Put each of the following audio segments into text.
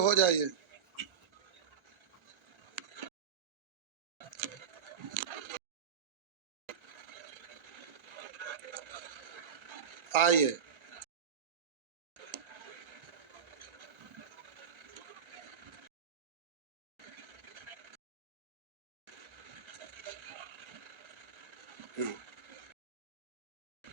हो जाइए। आइए।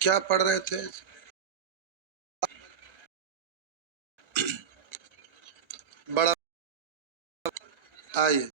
क्या पढ़ रहे थे? बड़ा। आइए।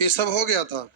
ये सब हो गया था।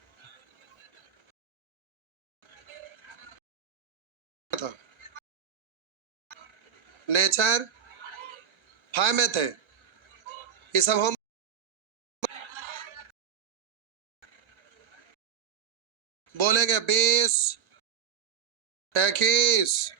नेचर 5 में थे। ये सब हम बोलेंगे 20, 21।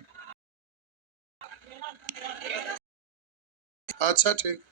अच्छा ठीक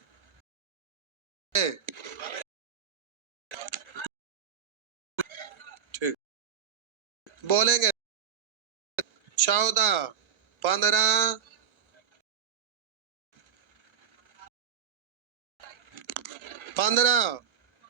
है। ठीक। बोलेंगे 14, 15,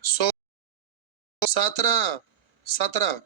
16, 17, 17।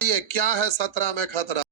ये क्या है 17 में खतरा?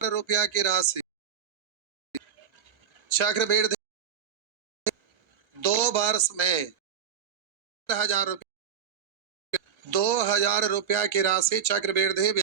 रुपया की राशि चक्रवृद्धि 2 वर्ष में 2,000 रुपया की राशि चक्रवृद्धि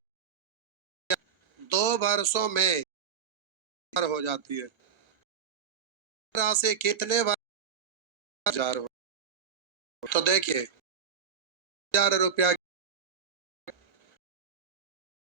2 वर्षों में हो जाती है। राशि कितने बार 1000 हो? तो देखिए 1000 रुपया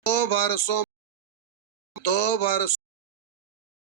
2 वर्षों 2 वर्ष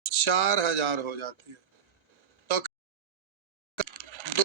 4000 हो जाती है। तो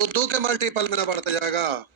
दो के मल्टीपल में ना बढ़ता जाएगा।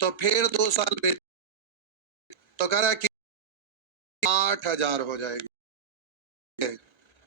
तो फिर 2 साल में तो कह रहा है कि 8000 हो जाएगी।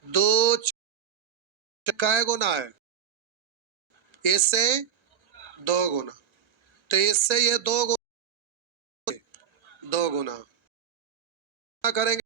2 कै गुना है? इससे 2 गुना। तो इससे ये 2 गुना क्या करेंगे?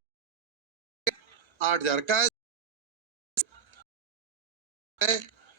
8000 का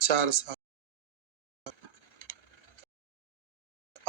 4 साल।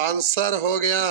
आंसर हो गया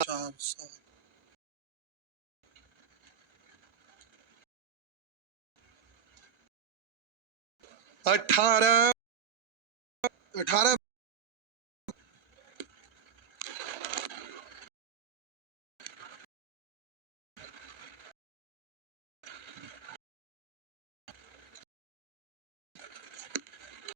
4 साल। 18 18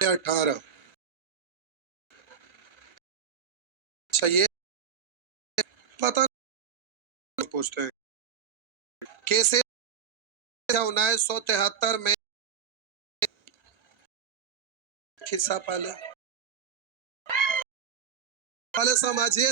18। अच्छा ये पता नहीं पूछते हैं कैसे 1973 में खिस्सा पहले समझिए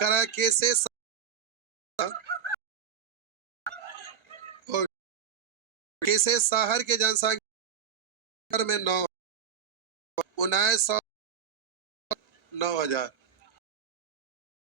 करा कैसे कैसे शहर के जनसंख्या में 9,000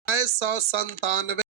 1997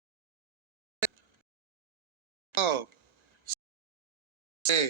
से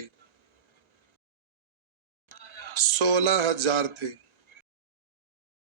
16,000 थी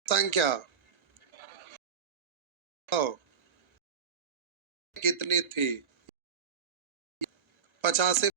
संख्या। कितनी थी? 85।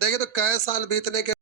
देखिए तो कई साल बीतने के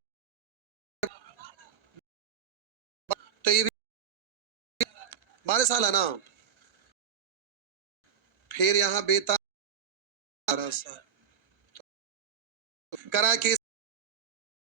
तो ये भी 12 साल है ना। फिर यहाँ बीता 12 साल करा कि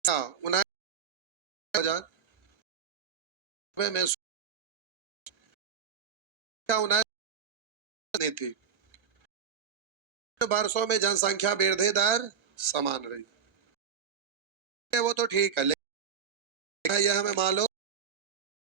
19,000 में 19 थी। वर्षों में जनसंख्या वृद्धि दर समान रही। वो तो ठीक है लेकिन यह हमें मालूम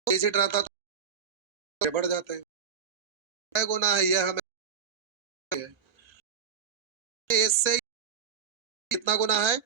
डिजिट रहता तो बढ़ जाते हैं। 6 गुना है यह हमें इससे कितना गुना है,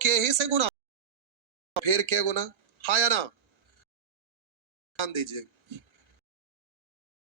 के ही से गुना, फिर के गुना, हाँ या ना, ध्यान दीजिए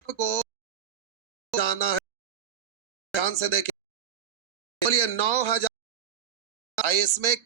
को जाना है, ध्यान से देखिए, बोलिए 9,000, इसमें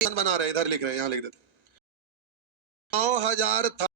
बना रहे, इधर लिख रहे हैं, यहाँ लिख देते 9,000 था,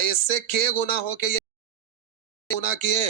इससे के गुना हो के ये गुना किए,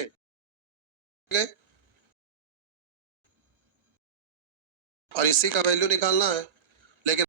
और इसी का वैल्यू निकालना है, लेकिन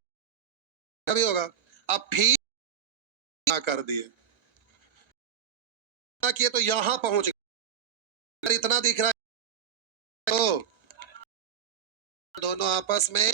कभी होगा, अब फिर कर दिए किए तो यहां पहुंच गए, इतना दिख रहा है तो दोनों आपस में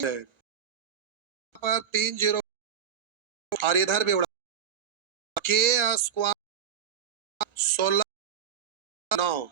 है, पर 3 जीरो, और इधर भी उड़ा, के स्क्वायर 16,9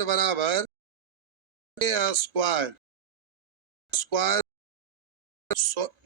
बराबर के स्क्वायर स्क्वायर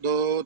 2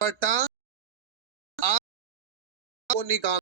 बटा को निकाल,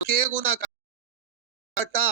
के गुना बटा,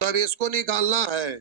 तो अब इसको निकालना है,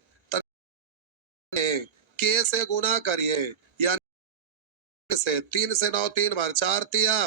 के से गुना करिए, यानी से 3 से 9 3 बार, 4 तिया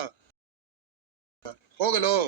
हो गलो,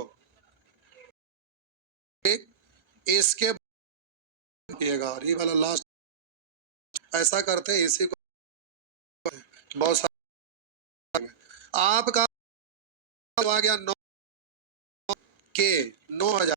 इसके ये वाला लास्ट ऐसा करते हैं, इसी को बहुत सारा आपका आ गया 9 के 9,000,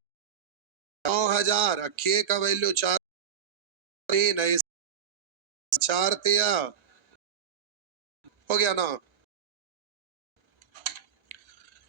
9,000 के का वैल्यू 4, 3 4 तिया हो गया ना।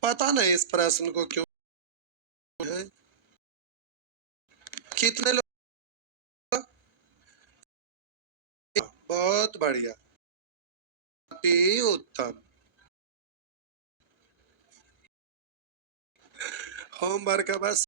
पता नहीं इस प्रश्न को क्यों है, कितने लोग, बहुत बढ़िया, अति उत्तम, होमवर्क है बस,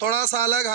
थोड़ा सा अलग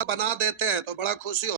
बना देते हैं तो बड़ा खुशी हो,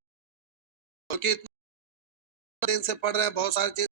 क्योंकि इतना दिन से पढ़ रहे हैं, बहुत सारी चीज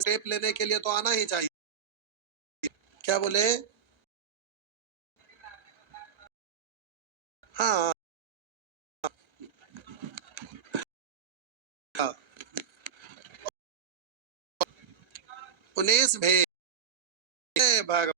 स्टेप लेने के लिए तो आना ही चाहिए, क्या बोले, हाँ, 19 भेज भगवान,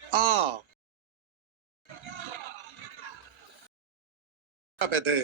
हाँ पे थे,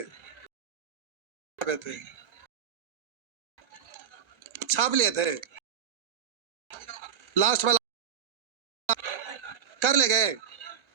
छाप लिए थे, लास्ट वाला कर ले गए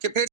कि फिर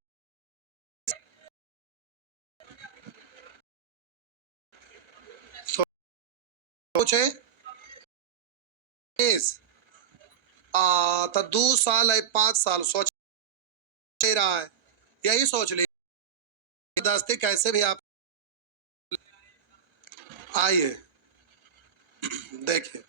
सोचे तो 2 साल है 5 साल सोच नहीं रहा है, यही सोच ली, दस्ती कैसे भी आप आइए देखिए,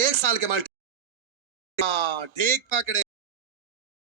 1 साल के मल्टी, हाँ ठीक पकड़े,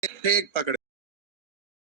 ठीक पकड़े,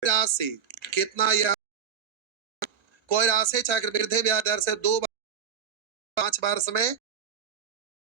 राशि कितना, यह कोई राशि चक्रवृद्धि ब्याज दर से 5 वर्ष में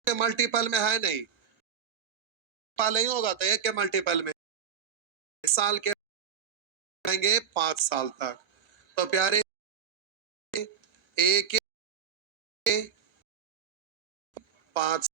मल्टीपल में है नहीं, नहीं होगा तो 1 के मल्टीपल में, 1 साल के रहेंगे 5 साल तक, तो प्यारे 1 5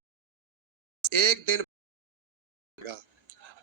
1 दिन,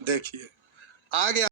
देखिए आ गया,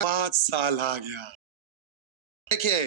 5 साल आ गया, देखिए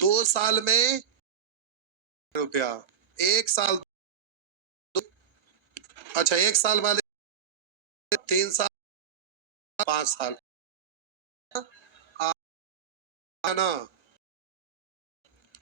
2 साल में रुपया, 1 साल, अच्छा 1 साल वाले 3 साल 5 साल ना,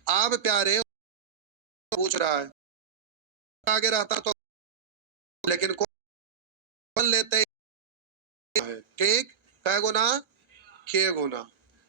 आप प्यारे पूछ रहा है, आगे रहता तो, लेकिन कौन लेते हैं, ठीक, कै गुना, के गुना,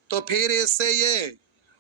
तो फिर इससे ये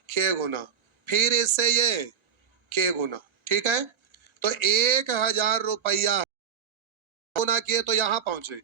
के गुना, फिर इससे ये के गुना, ठीक है, तो 1,000 रुपया गुना किए तो यहां पहुंचे,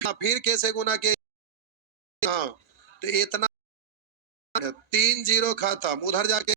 फिर कैसे गुना किए, हाँ तो इतना, 3 जीरो खत्म, उधर जाके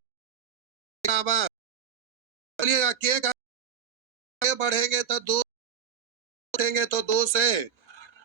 बोलिएगा के का आगे बढ़ेंगे तो दो बढ़ेंगे तो दो से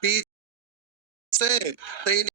पीछे तीन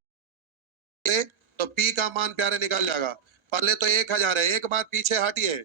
तो पी का मान प्यारे निकल जाएगा। पहले तो 1000 है, एक बार पीछे हटिए,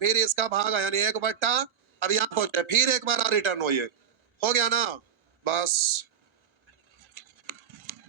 फिर इसका भाग है यानी 1/, अब यहाँ पहुंचे, फिर एक बार रिटर्न होइए, हो गया ना। बस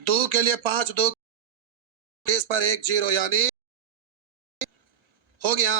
2 के लिए 5, 2 इस पर 1 0 यानी हो गया।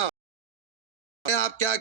आप क्या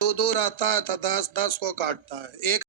2 2 रहता है तो 10 10 को काटता है, 1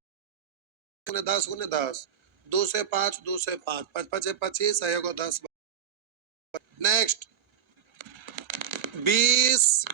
10 गुने 10, 2 से 5, 2 से 5, 5 5 25 है, 10। नेक्स्ट 20,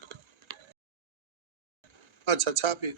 अच्छा छापी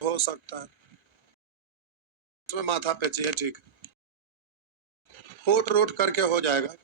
हो सकता है, उसमें माथा पे चाहिए, ठीक, फुट रूट करके हो जाएगा,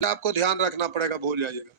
आपको ध्यान रखना पड़ेगा, भूल जाइएगा,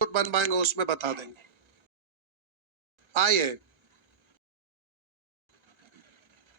फुट बनवाएंगे उसमें बता देंगे। आइए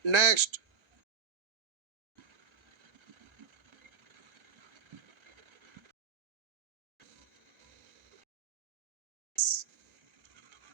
नेक्स्ट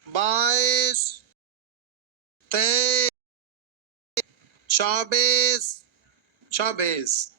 22, 23, 24, 24,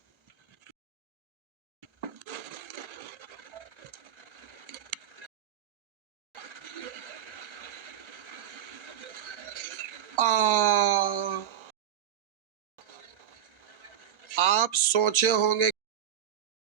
आप सोचे होंगे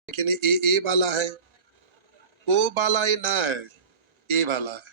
कि नहीं ये वाला है, वो वाला ही ना है, ये वाला है,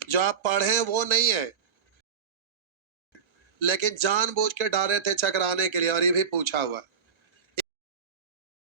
जो आप पढ़े वो नहीं है, लेकिन जानबूझ के डाले थे चकराने के लिए, और ये भी पूछा हुआ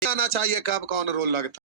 आना चाहिए कब कौन रोल लगता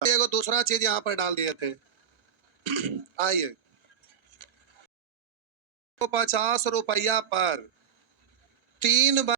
है। एगो दूसरा चीज यहाँ पर डाल दिए थे। आइए तो 50 रुपया पर 3 बार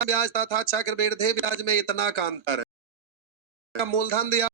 ब्याज तथा चक्रवृद्धि ब्याज में इतना का अंतर है, मूलधन दिया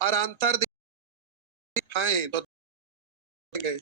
और अंतर दिया है तो देंगे।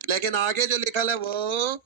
लेकिन आगे जो लिखल है वो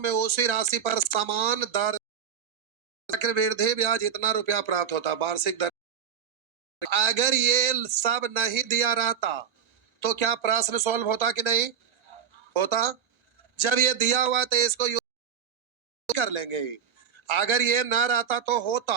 में उसी राशि पर समान दर चक्रवृद्धि ब्याज इतना रुपया प्राप्त होता, वार्षिक दर। अगर ये सब नहीं दिया रहता तो क्या प्रश्न सॉल्व होता कि नहीं होता? जब ये दिया हुआ तो इसको यूज कर लेंगे, अगर ये ना रहता तो होता,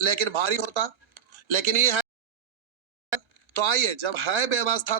लेकिन भारी होता, लेकिन ये है। तो आइए जब है व्यवस्था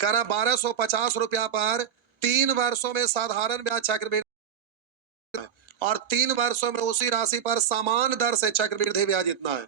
करा 1250 रुपया पर 3 वर्षों में साधारण ब्याज चक्रवृद्धि और 3 वर्षों में उसी राशि पर समान दर से चक्रवृद्धि ब्याज इतना है,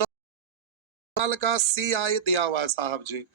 तो साल का CI दिया हुआ है साहब जी,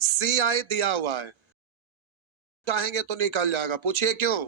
CI दिया हुआ है, चाहेंगे तो निकल जाएगा, पूछिए क्यों?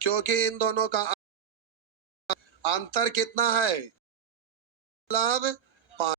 क्योंकि इन दोनों का अंतर कितना है, मतलब 5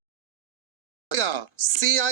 CI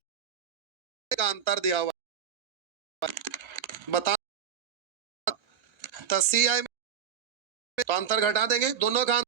का अंतर दिया हुआ बता, तो CI में तो अंतर घटा देंगे दोनों का,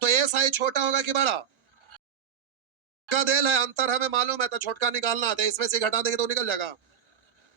तो SI छोटा होगा कि बड़ा का देल है, अंतर हमें मालूम है तो छोटका निकालना आता है, इसमें से घटा देंगे तो निकल जाएगा।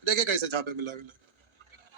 देखिए कैसे छापे में लगे,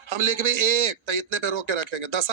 हम लिख भी 1 तो इतने पे रोक के रखेंगे, 10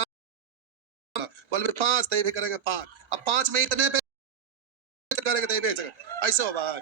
बोल भी 5 तो ये भी करेंगे 5, अब 5 में इतने पे करेंगे तो ये बेचेंगे, ऐसे हो भाई,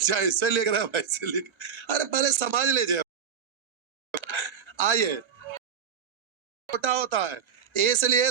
जैसे लिख रहे हैं वैसे लिख, अरे पहले समझ लीजिए। आइए छोटा होता है इसलिए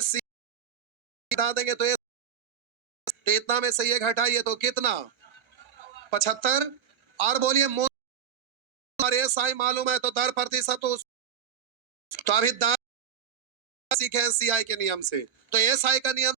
घटा देंगे तो इतना में से ये घटाइए तो कितना 75, और बोलिए और SI मालूम है तो दर प्रतिशत तो अभी दर सीखे CI के नियम से, तो SI का नियम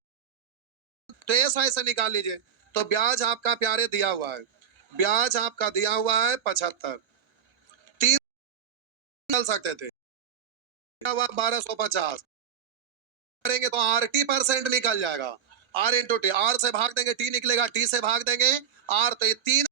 तो SI से निकाल लीजिए, तो ब्याज आपका प्यारे दिया हुआ है, ब्याज आपका दिया हुआ है 75, 3 निकल सकते थे, 1250 करेंगे तो RT% निकल जाएगा, R इंटू टी, R से भाग देंगे T निकलेगा, T से भाग देंगे R, तो ये 3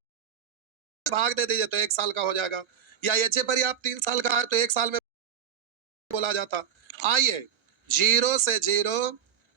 भाग दे दीजिए तो 1 साल का हो जाएगा, या एच पर ही आप 3 साल का है तो 1 साल में बोला जाता। आइए 0 से 0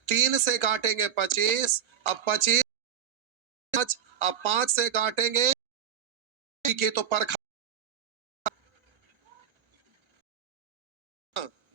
3 से काटेंगे 25, अब 25, अब 5 से काटेंगे की तो पर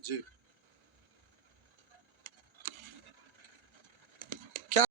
जी क्या,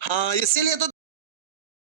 हाँ इसीलिए तो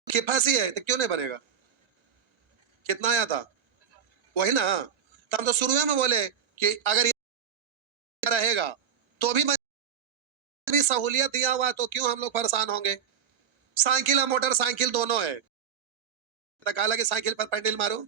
किफासी है, तो क्यों नहीं बनेगा। कितना आया था वही ना, तब तो शुरू में बोले कि अगर ये रहेगा तो भी सहूलियत दिया हुआ है, तो क्यों हम लोग परेशान होंगे। साइकिल और मोटरसाइकिल दोनों है, तो कहा कि साइकिल पर पैडल मारो,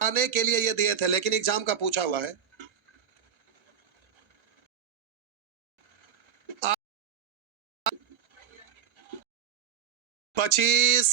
आने के लिए ये दिए थे, लेकिन एग्जाम का पूछा हुआ है। 25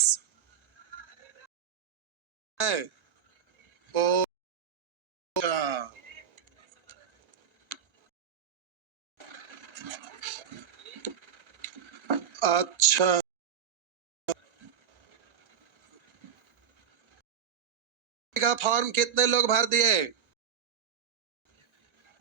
है ओ, अच्छा का फॉर्म कितने लोग भर दिए,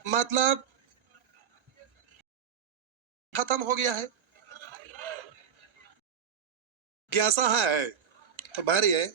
मतलब खत्म हो गया है, कैसा है तो भरिए,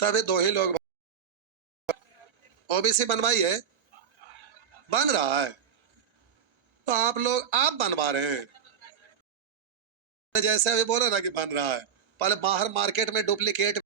तभी 2 ही लोग। ओबीसी बनवाई है, बन रहा है, तो आप बनवा रहे हैं, जैसे अभी बोला ना कि बन रहा है, पहले बाहर मार्केट में डुप्लीकेट,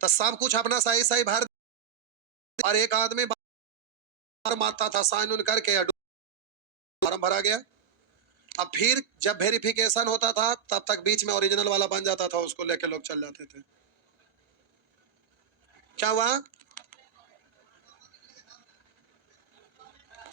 तो सब कुछ अपना सही सही भर, और एक आदमी बाहर मारता था साइन उन करके, फॉर्म भरा गया। अब फिर जब वेरिफिकेशन होता था तब तक बीच में ओरिजिनल वाला बन जाता था, उसको लेके लोग चल जाते थे। क्या हुआ,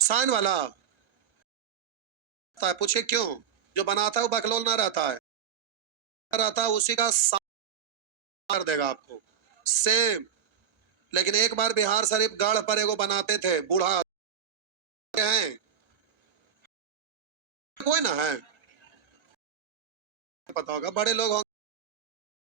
साइन वाला पूछे क्यों, जो बनाता है वो बकलोल ना रहता है, रहता है उसी का कर देगा आपको सेम। लेकिन एक बार बिहार शरीफ गढ़ पर एगो बनाते थे, बूढ़ा हैं, कोई ना है, पता होगा बड़े लोग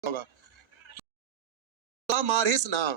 होगा, तो मारिस ना,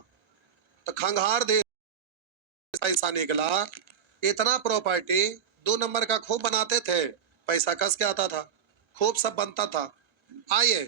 तो खंगार दे पैसा निकला, इतना प्रॉपर्टी 2 नंबर का खूब बनाते थे, पैसा कस के आता था, खूब सब बनता था। आइए,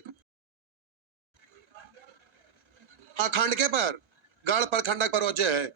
हाँ खंडके पर, गढ़ पर खंडक पर रोजे है,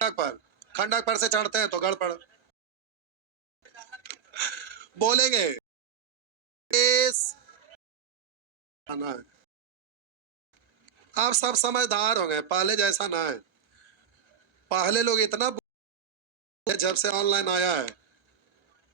खंडक पर, खंडक पर से चढ़ते हैं तो गढ़ पर बोलेंगे इस ना है। आप सब समझदार हो गए, पहले जैसा ना है, पहले लोग इतना जब से ऑनलाइन आया है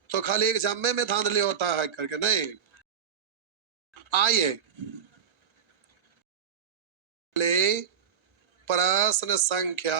तो खाली एक जम्मे में धांधली होता है करके नहीं। आइए प्रश्न संख्या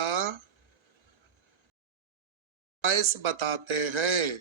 22 बताते हैं,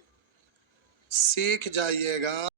सीख जाइएगा,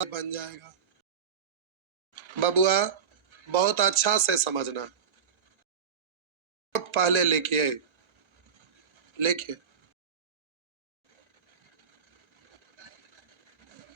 बन जाएगा बबुआ, बहुत अच्छा से समझना। पहले लिखिए, लिखिए,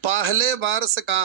पहले वर्ष का,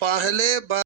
पहले वर्ष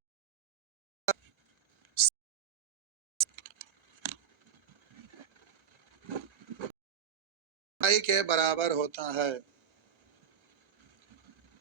के बराबर होता है,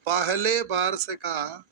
पहले वर्ष का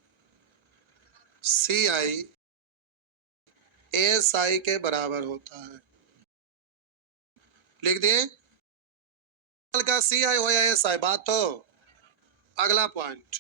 CI SI के बराबर होता है, लिख दिए, का CI हो या SI, बात तो। अगला पॉइंट,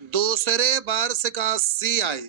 दूसरे वर्ष का CI,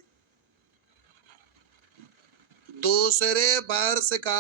दूसरे वर्ष का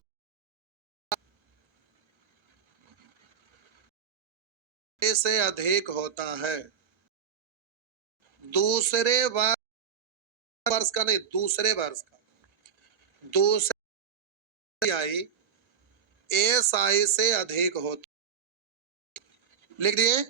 से अधिक होता है, दूसरे वर्ष का नहीं, दूसरे वर्ष का, दूसरे CI SI से अधिक होता, लिख दिए।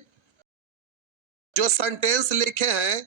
जो सेंटेंस लिखे हैं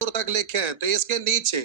तक लिखे हैं, तो इसके नीचे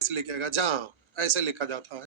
लिखेगा जहां ऐसे लिखा जाता है,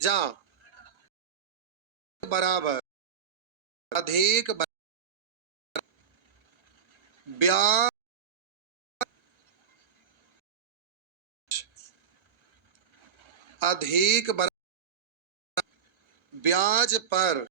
जहां बराबर, अधिक, ब्याज अधिक ब्याज पर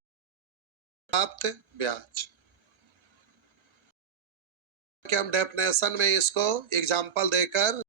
प्राप्त ब्याज। कि हम डेफिनेशन में इसको एग्जाम्पल देकर,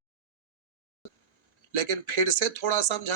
लेकिन फिर से थोड़ा समझा।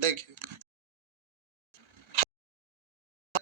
देखिए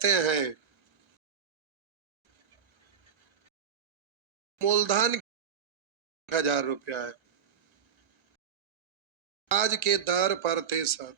हैं मूलधन 1,000 रुपया है, ब्याज की दर प्रतिशत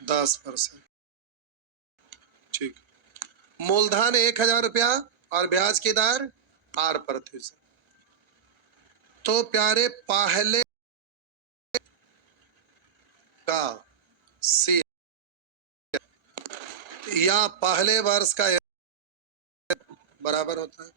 10%। ठीक, मूलधन 1,000 रुपया और ब्याज की दर 8%। तो प्यारे पहले का सी या पहले वर्ष का बराबर होता है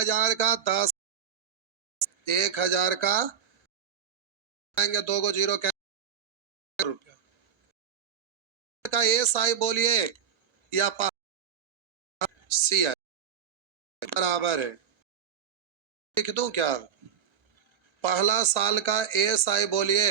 1,000 का 10, 1,000 का आएंगे 2 को 0 रुपया का SI बोलिए या CI बराबर है। लिख दूं क्या? पहला साल का SI बोलिए,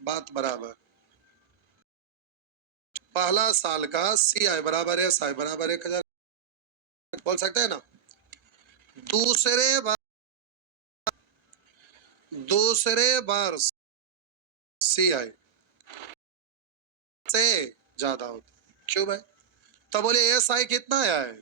बात बराबर। पहला साल का CI बराबर SI बराबर 1,000 बोल सकते हैं ना। दूसरे वर्ष CI से ज्यादा होता है। क्यों भाई? तो बोलिए SI कितना आया है?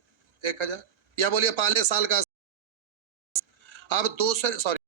1,000। या बोलिए पहले साल का, अब दूसरे सॉरी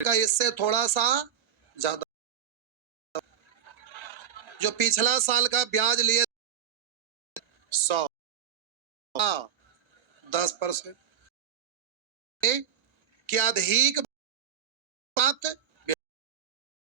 का इससे थोड़ा सा ज्यादा, जो पिछला साल का ब्याज लिए 100 10% कि अधिक प्राप्त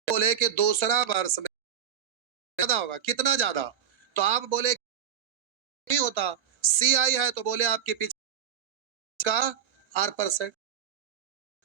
बोले कि दूसरा वर्ष में ज्यादा होगा। कितना ज्यादा? तो आप बोले नहीं होता, CI है तो बोले आपके पीछे का 8%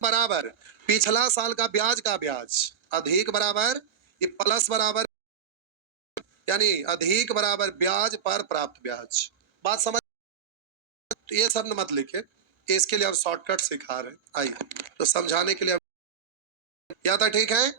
बराबर पिछला साल का ब्याज अधिक बराबर ये प्लस बराबर, यानी अधिक बराबर ब्याज पर प्राप्त ब्याज। बात समझ? तो ये सब मत लिखे, इसके लिए आप शॉर्टकट सिखा रहे हैं। आइए तो समझाने के लिए या था, ठीक है।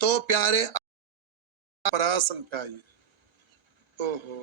तो प्यारे प्रश्न पे आइए। ओहो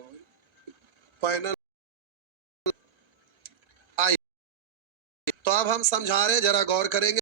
पैनल आइए, तो अब हम समझा रहे, जरा गौर करेंगे।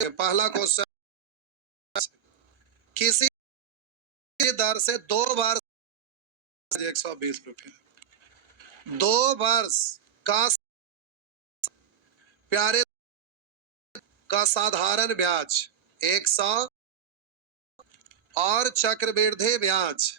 पहला क्वेश्चन, किसी दर से 2 बार 120 रुपया, 2 वर्ष का प्यारे का साधारण ब्याज 100 और चक्रवृद्धि ब्याज,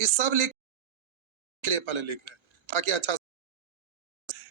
इस सब लिख के पहले लिख रहे हैं ताकि अच्छा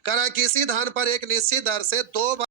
करा। किसी धन पर एक निश्चित दर से 2 बार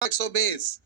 120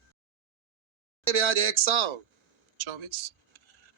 ब्याज 124।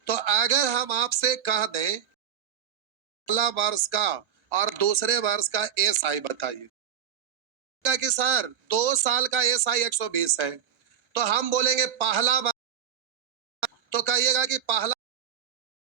तो अगर हम आपसे कह दें पहला वर्ष का और दूसरे वर्ष का SI बताइए, कि सर 2 साल का SI 120 है, तो हम बोलेंगे पहला वर्ष, तो कहिएगा कि पहला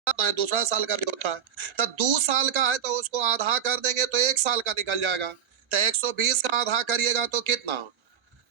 है, दूसरा साल का भी होता है। तो 2 साल का है तो उसको आधा कर देंगे तो 1 साल का निकल जाएगा। तो 120 का आधा करिएगा तो कितना?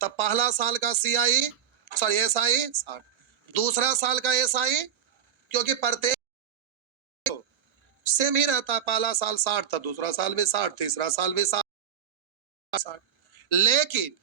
तो पहला साल का CI सॉरी SI 60, दूसरा साल का SI, क्योंकि प्रत्येक सेम ही रहता है, पहला साल 60 था, दूसरा साल भी 60, तीसरा साल भी 60। लेकिन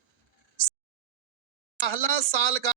पहला साल का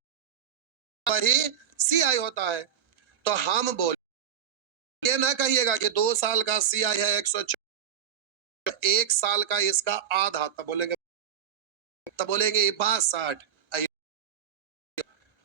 वही CI होता है। तो हम बोले ये ना कहिएगा कि 2 साल का CI है 104, 1 साल का इसका आधा, तब बोलेंगे ये 62।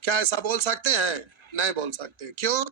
क्या ऐसा बोल सकते हैं? नहीं बोल सकते। क्यों?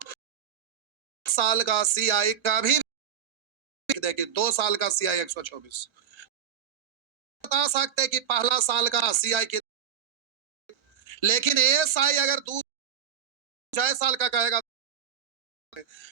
साल का CI का भी देखिए, 2 साल का CI 124 बता सकते हैं कि पहला साल का CI की, लेकिन SI अगर 2 साल का कहेगा,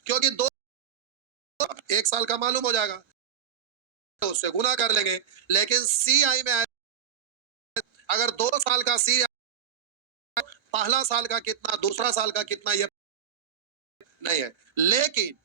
क्योंकि 2 1 साल का मालूम हो जाएगा तो उससे गुना कर लेंगे। लेकिन CI में अगर 2 साल का CI, पहला साल का कितना दूसरा साल का कितना ये नहीं है। लेकिन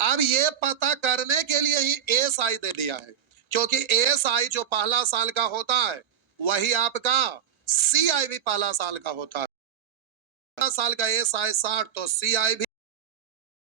अब ये पता करने के लिए ही SI दे दिया है क्योंकि एएसआई जो पहला साल का होता है वही आपका सीआई भी पहला साल का होता है। पहला साल का एएसआई 60 तो सीआई भी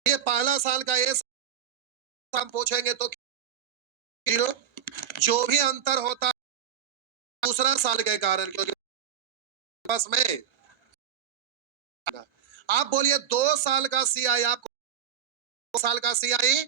ये पहला साल का एएसआई हम पूछेंगे तो जो भी अंतर होता है दूसरा साल के कारण, क्योंकि बस में आप बोलिए 2 साल का सीआई, आपको 2 साल का सीआई,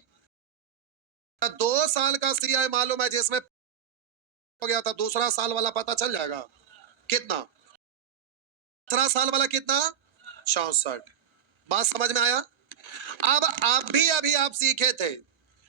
2 साल का सीआई मालूम है जिसमें हो गया था, दूसरा साल वाला पता चल जाएगा कितना, 18 साल वाला कितना 64। बात समझ में आया? अब आप भी अभी आप सीखे थे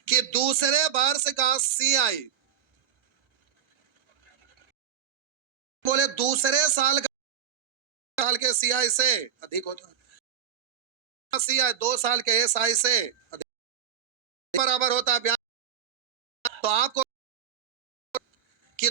कि दूसरे वर्ष का सीआई, बोले दूसरे साल के सीआई से अधिक होता है, सीआई 2 साल के एसआई से अधिक बराबर होता है। तो आपको कि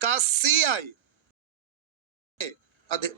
का सीआई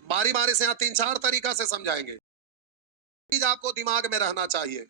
बारी बारी से यहाँ 3-4 तरीका से समझाएंगे, चीज आपको दिमाग में रहना चाहिए।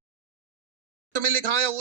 तो में लिखा है वो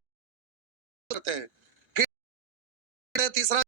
करते हैं, फिर तीसरा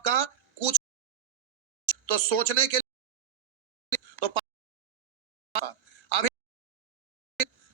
का कुछ तो सोचने के लिए तो अभी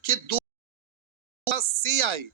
कि दूसरा सीआई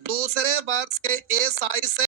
दूसरे वर्ष के एसआई से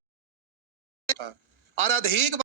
और अधिक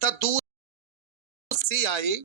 तो दूसरा सीआई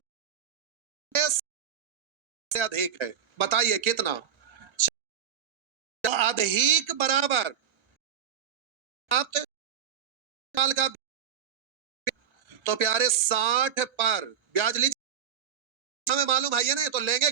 से अधिक है। बताइए कितना? अधिक बराबर साल का, तो प्यारे 60 पर ब्याज लीजिए, हमें मालूम है ये नहीं तो लेंगे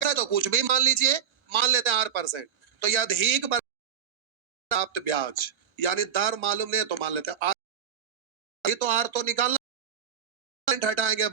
तो कुछ भी मान लीजिए, मान लेते हैं 8%, तो यह अधिक प्राप्त ब्याज यानी दर मालूम नहीं है तो मान लेते हैं ये तो आर तो निकालना, हटाएंगे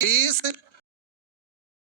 30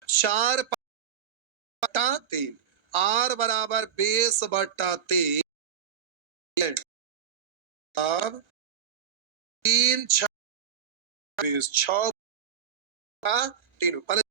4/3 आर बराबर 20/3 अब 3 26 6/3 पहले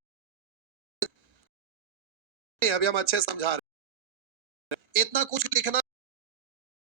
अभी हम अच्छे समझा रहे, इतना कुछ लिखना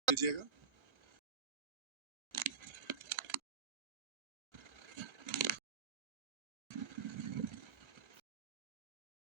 लीजिएगा,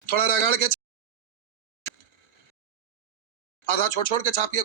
थोड़ा रगड़ के आधा छोड़ छोड़ के छापिए।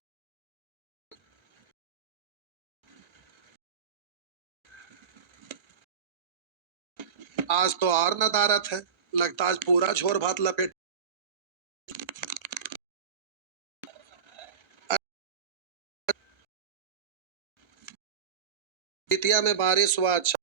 आज तो और नदारत है, लगता आज पूरा झोर भात लपेट। जितिया में बारिश हुआ, अच्छा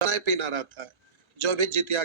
नहीं पीना रहता है जो भी जितिया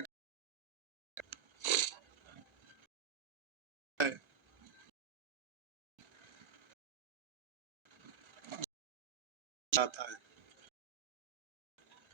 है। आता है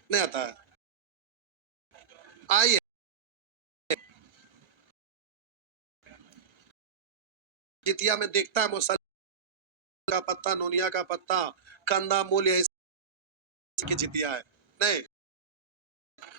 नहीं आता है, आइए जितिया में दिखता है मुसल्ला का पत्ता, नोनिया का पत्ता, कंदा मूल, यही की जितिया है। नहीं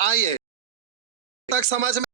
आइए तक समझ में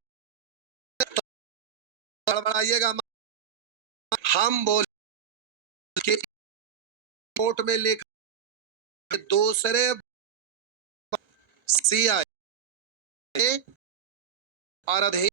गड़बड़ाइएगा, हम बोल के कोर्ट में लिखा दूसरे सीआई और अधिक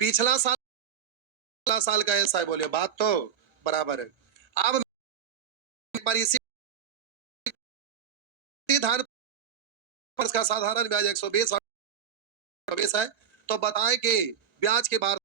पिछला साल का ऐसा है, बोलिए बात तो बराबर है। अब पर इसी धन पर का साधारण ब्याज 120 है, तो बताएं कि ब्याज के बाद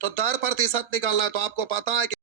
तो दर प्रतिशत निकालना है, तो आपको पता है कि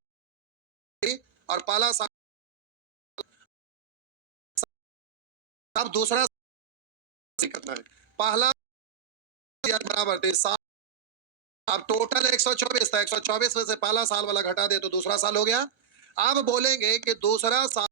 और पहला साल अब दूसरा करना है, पहला बराबर थे अब टोटल 124 था, 124 में से पहला साल वाला घटा दे तो दूसरा साल हो गया। अब बोलेंगे कि दूसरा साल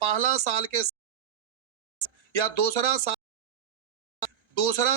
पहला साल के या दूसरा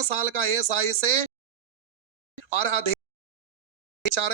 साल का एसआई से और अधिक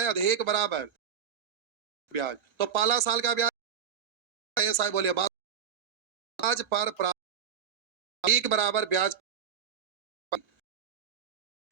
अधिक बराबर ब्याज, तो पहला साल का ब्याज एसआई बोलिए ब्याज पर एक बराबर ब्याज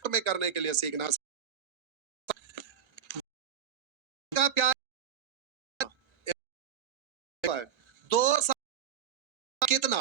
में करने के लिए सीखना का प्यार। 2 साल कितना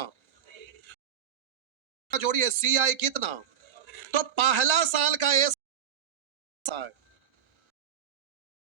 जोड़िए, सी आई कितना, तो पहला साल का एस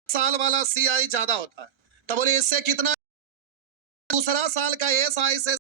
साल वाला सी आई ज्यादा होता है, तो बोले इससे कितना, दूसरा साल का एस आई से,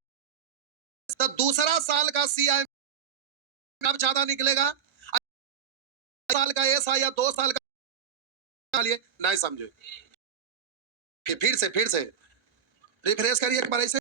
तो दूसरा साल का सी आई कब ज्यादा निकलेगा, साल का एस आई या 2 साल का लिए नहीं समझे, फिर से रिफ्रेश करिए एक बार ऐसे,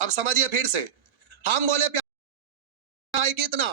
अब समझिए फिर से। हम बोले आई कितना,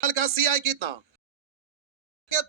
साल का सी आई कितना,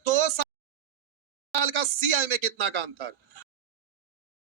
2 साल का सी आई में कितना का अंतर,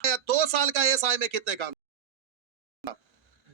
या 2 साल का एस आई में कितने का अंतर,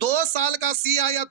2 साल का सी आई या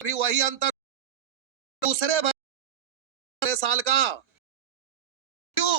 भी वही अंतर, दूसरे साल का, क्यों,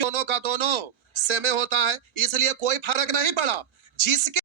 दोनों का दोनों सेमे होता है, इसलिए कोई फर्क नहीं पड़ा, जिसके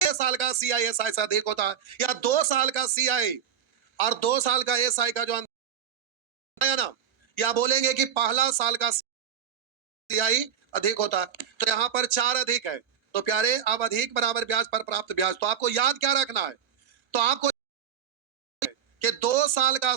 साल का सी आई एस आई से अधिक होता है, या 2 साल का सी आई और 2 साल का एस आई का जो अंतर है ना, या बोलेंगे कि पहला साल का सी आई अधिक होता है, तो यहाँ पर 4 अधिक है, तो प्यारे अब अधिक बराबर ब्याज पर प्राप्त ब्याज, तो आपको याद क्या रखना है, तो आपको कि 2 साल का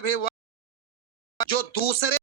भी जो दूसरे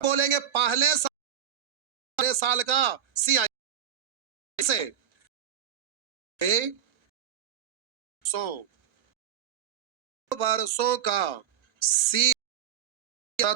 बोलेंगे पहले साल का सी आई से वर्षों का सी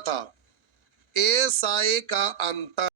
था, एस आई का अंतर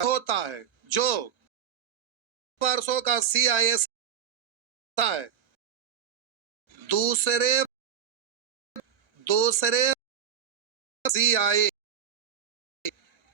होता है, जो वर्षों का सी आई एस है, दूसरे सी आई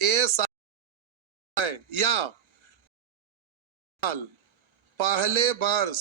एस आई या पहले वर्ष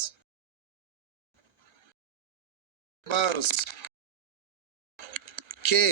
के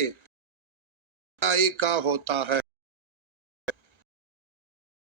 आई का होता है,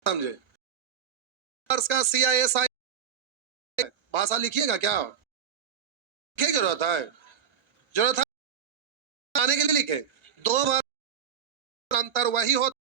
समझे, वर्ष का सी आई एस आई भाषा लिखिएगा क्या, क्या जरूरत है आने के लिए लिखे, 2 वर्ष अंतर वही होता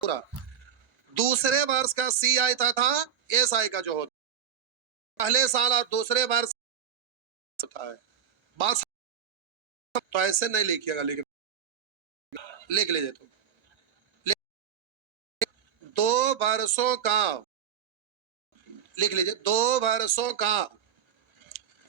पूरा, दूसरे वर्ष का सी आई था एस आई का जो होता पहले साल और दूसरे वर्ष होता है, बात तो ऐसे नहीं लिखिएगा, लिख लीजिए, तो 2 वर्षों का लिख लीजिए, 2 वर्षों का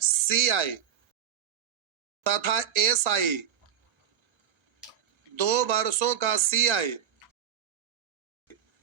सी आई तथा एस आई, 2 वर्षों का सी आई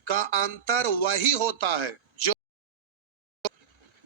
का अंतर वही होता है, जो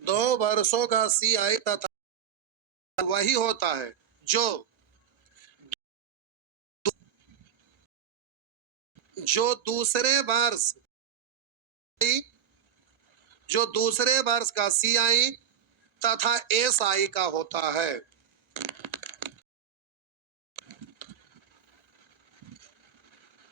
2 वर्षों का सी आई तथा वही होता है जो दूसरे वर्ष का सी आई तथा एस आई का होता है,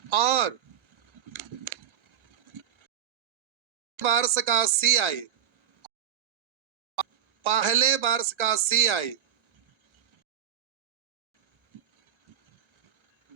और वर्ष का सी आई, पहले वर्ष का सी आई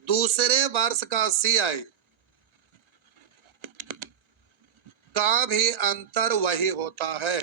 दूसरे वर्ष का सी आई का भी अंतर वही होता है,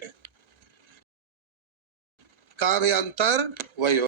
का भी अंतर वही हो,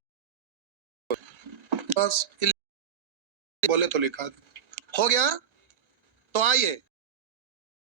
बस बोले तो लिखा हो गया। तो आइए,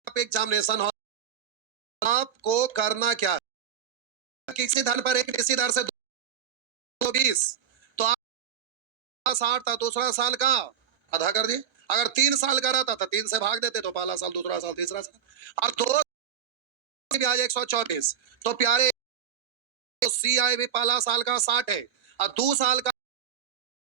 आप एग्जामिनेशन हो, आपको करना क्या है, किसी धन पर एक निश्चित दर से 220, तो आप 60 था, दूसरा साल का आधा कर दिए, अगर 3 साल का रहता था 3 से भाग देते, तो पहला साल, दूसरा साल, तीसरा साल, और 2 ब्याज 124, तो प्यारे सी आई भी पहला साल का 60 है, और 2 साल का,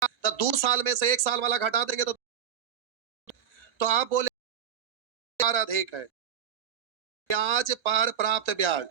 तो 2 साल में से 1 साल वाला घटा देंगे, तो आप बोले अधिक है, ब्याज पर प्राप्त ब्याज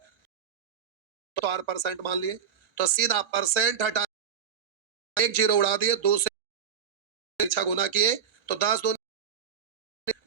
तो 8% मान लिए, तो सीधा परसेंट हटा, 1 जीरो उड़ा दिए, 2 से 6 गुना किए, तो 10 दूनी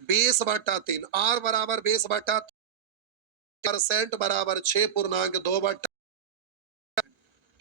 20/3, आर बराबर 20% बराबर 6.2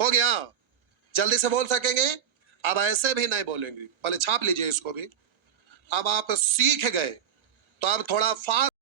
हो गया। जल्दी से बोल सकेंगे? अब ऐसे भी नहीं बोलेंगे, पहले छाप लीजिए इसको भी। अब आप सीख गए तो अब थोड़ा फास्ट,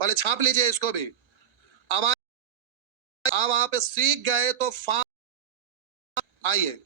पहले छाप लीजिए इसको भी। अब अब आप सीख गए तो फास्ट, आइए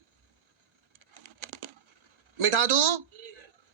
मिटा दूं।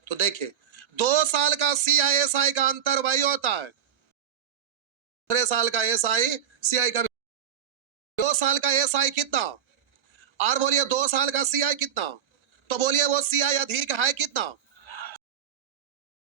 तो देखिए 2 साल का CISI का अंतर वही होता है, दूसरे साल का SI CI का। 2 साल का SI कितना, और बोलिए 2 साल का CI कितना, तो बोलिए वो CI अधिक है कितना,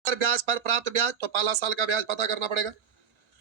ब्याज पर प्राप्त ब्याज, तो पहला साल का ब्याज पता करना पड़ेगा।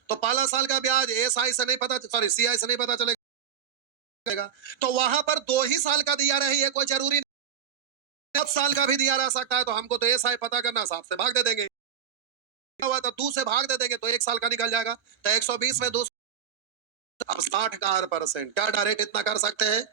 तो पहला साल का ब्याज SI से नहीं पता, सॉरी CI से नहीं पता चलेगा, तो वहां पर 2 ही साल का दिया रहे, ये कोई जरूरी नहीं 7 साल का भी दिया रह सकता है। तो हमको तो SI पता करना, 7 से भाग दे देंगे, हुआ तो 2 से भाग दे देंगे तो 1 साल का निकल जाएगा। तो 120 में 2, अब 60 का R%, क्या डायरेक्ट इतना कर सकते हैं?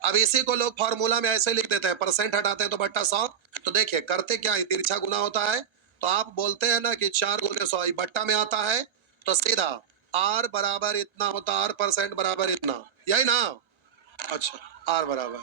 अब इसी को लोग फॉर्मूला में ऐसे लिख देते हैं, परसेंट हटाते हैं तो बट्टा 100। तो देखिए करते क्या है, तिरछा गुना होता है, तो आप बोलते हैं ना कि 4 गुने 100 बट्टा में आता है, तो सीधा R बराबर इतना होता है, R% बराबर इतना, यही ना। अच्छा, R बराबर,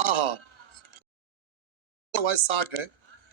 हाँ तो वह 60 है,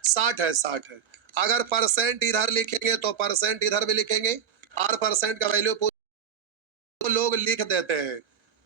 60 है, 60 है। अगर परसेंट इधर लिखेंगे तो परसेंट इधर भी लिखेंगे, R% का वैल्यू तो लोग लिख देते हैं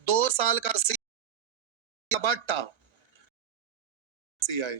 2 साल का बट्टा CI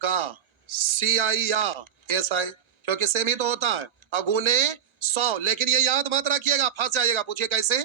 का CI या SI, क्योंकि सेम ही तो होता है, अगुने 100। लेकिन ये याद मत रखिएगा, फंस जाइएगा। पूछिए कैसे?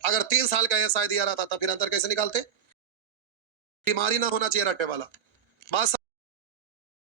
अगर 3 साल का SI दिया रहता तो फिर अंतर कैसे निकालते? बीमारी ना होना चाहिए रट्टे वाला, बस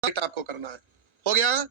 आपको करना है। हो गया,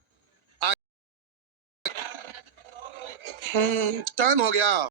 टाइम हो गया।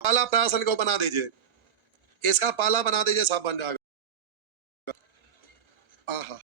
पाला प्रासन को बना दीजिए, इसका पाला बना दीजिए, सब बन जाएगा। आहा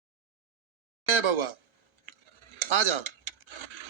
बउआ आ जा।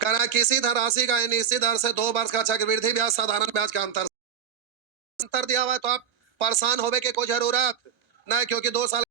करा किसी धनराशि का निश्चित दर से 2 वर्ष का चक्रवृद्धि ब्याज साधारण ब्याज का अंतर दिया हुआ है, तो आप परेशान होने की कोई जरूरत नहीं, क्योंकि 2 साल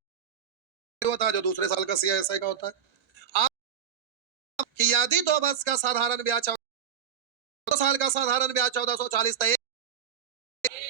होता है जो दूसरे साल का CISI का होता है। आप कि यदि 2 वर्ष का साधारण ब्याज 2 साल का साधारण ब्याज 1440,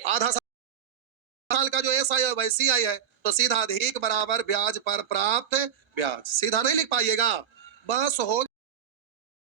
आधा साल का जो SI है वही CI है, तो सीधा अधिक बराबर ब्याज पर प्राप्त ब्याज। सीधा नहीं लिख पाइएगा, बस हो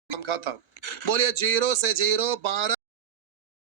खत्म। बोलिए 0 से 0, 12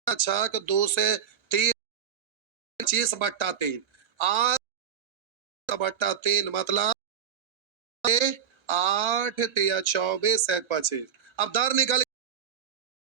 छक 2 से 3, 25/3, 8/3 मतलब 8 तिया 24 एक 25। अब दर निकल,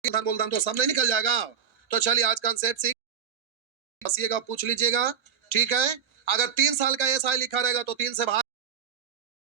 धन मूलधन तो सब नहीं निकल जाएगा। तो चलिए आज कंसेप्ट सीखिएगा, पूछ लीजिएगा, ठीक है। अगर 3 साल का SI लिखा रहेगा तो 3 से भाग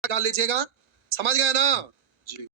निकाल लीजिएगा, समझ गए ना जी।